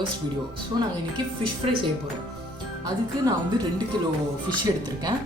first video. So நாங்க இன்னைக்கு fish fry செய்ய போறோம். அதுக்கு நான் வந்து 2 கிலோ fish எடுத்துர்க்கேன்.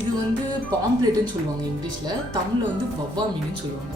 இது வந்து பாம்ப்ளெட் ன்னு சொல்லுவாங்க இங்கிலீஷ்ல, தமிழ்ல வந்து வவ்வா மீன் சொல்லுவாங்க.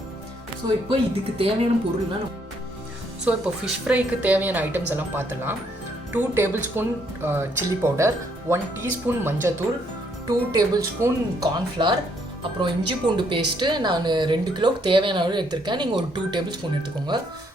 சோ இப்போ இதுக்கு தேவையான பொருள்லாம் இப்போ fish fry க்கு தேவையான ஐட்டம்ஸ் எல்லாம் பார்த்தலாம். 2 tablespoon chilli powder, 1 teaspoon மஞ்சள் 2 tablespoon corn flour, அப்புறம் இஞ்சி பூண்டு பேஸ்ட்டு நான் 2 கிலோக்கு தேவையான அளவு எடுத்துருக்கேன். நீங்கள் ஒரு 2 டேபிள் ஸ்பூன் எடுத்துக்கோங்க.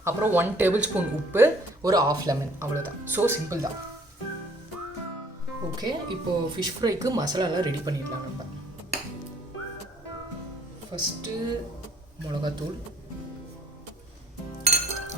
அப்புறம் 1 டேபிள் ஸ்பூன் உப்பு, ஒரு ½ லெமன், அவ்வளோதான். ஸோ சிம்பிள் தான். ஓகே, இப்போது ஃபிஷ் ஃப்ரைக்கு மசாலாலாம் ரெடி பண்ணிடலாம். நம்ம ஃபஸ்ட்டு மிளகாத்தூள்,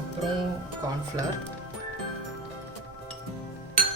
அப்புறம் கார்ன்ஃப்ளவர்,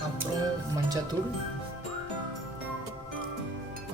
அப்புறம் மஞ்சத்தூள்,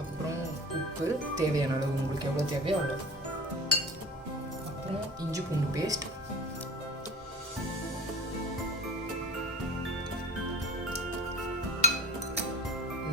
அப்புறம் உப்பு தேவையான அளவு, உங்களுக்கு எவ்வளோ தேவையோ அவ்வளோ, அப்புறம் இஞ்சி பூண்டு பேஸ்ட்,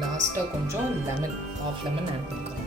லாஸ்ட்டாக கொஞ்சம் லெமன், ½ லெமன் ஆட் பண்ணிக்கிறோம்.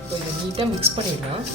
இப்போ இதை நீட்டாக மிக்ஸ் பண்ணிடலாம்.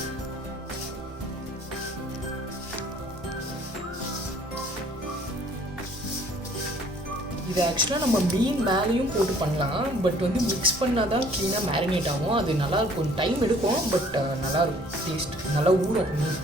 இது ஆக்சுவலாக நம்ம மீன் மேலேயும் போட்டு பண்ணலாம், பட் வந்து மிக்ஸ் பண்ணால் தான் க்ளீனாக மேரினேட் ஆகும். அது நல்லாயிருக்கும், டைம் எடுக்கும், பட் நல்லாயிருக்கும், டேஸ்ட் நல்லா ஊறும் மீன்.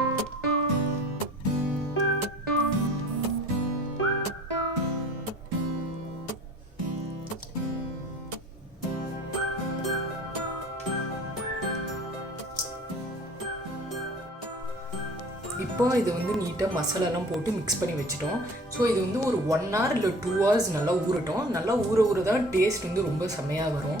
இப்போ இது வந்து நீட்டாக மசாலாலாம் போட்டு மிக்ஸ் பண்ணி வச்சுட்டோம். ஸோ இது வந்து ஒரு 1 hour இல்லை 2 hours நல்லா ஊறட்டும். நல்லா ஊற தான் டேஸ்ட் வந்து ரொம்ப செம்மையாக வரும்.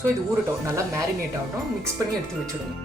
ஸோ இது ஊறட்டும், நல்லா மேரினேட் ஆகட்டும், மிக்ஸ் பண்ணி எடுத்து வச்சுடுங்க.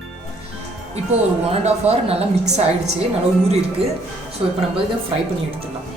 இப்போது ஒரு 1.5 hour நல்லா மிக்ஸ் ஆகிடுச்சு, நல்லா ஊறி இருக்குது. ஸோ இப்போ நம்ம இதை ஃப்ரை பண்ணி எடுத்துடலாம்.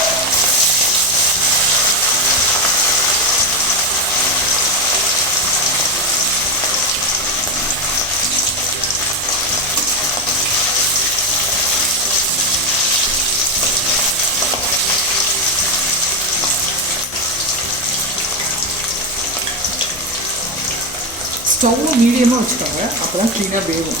ஸ்டவ் மீடியமாக வச்சுக்கோங்க, அப்போ தான் க்ளீனாக வேகும்.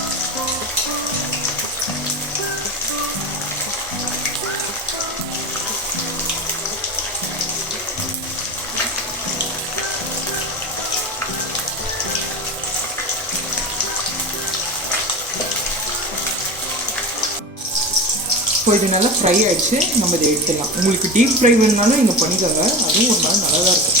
இப்போ இது நல்லா ஃப்ரை ஆகிடுச்சு, நம்ம இதை எடுத்துடலாம். உங்களுக்கு டீப் ஃப்ரை வேணுனாலும் நீங்கள் பண்ணிக்கோங்க, அதுவும் ஒரு மாதிரி நல்லா தான் இருக்கும்.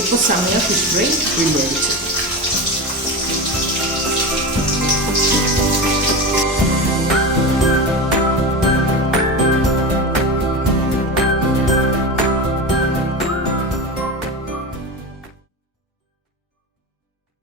இப்போ செம்மையாக ஃபிஷ் ஃப்ரை ரெடி ஆகிடுச்சு.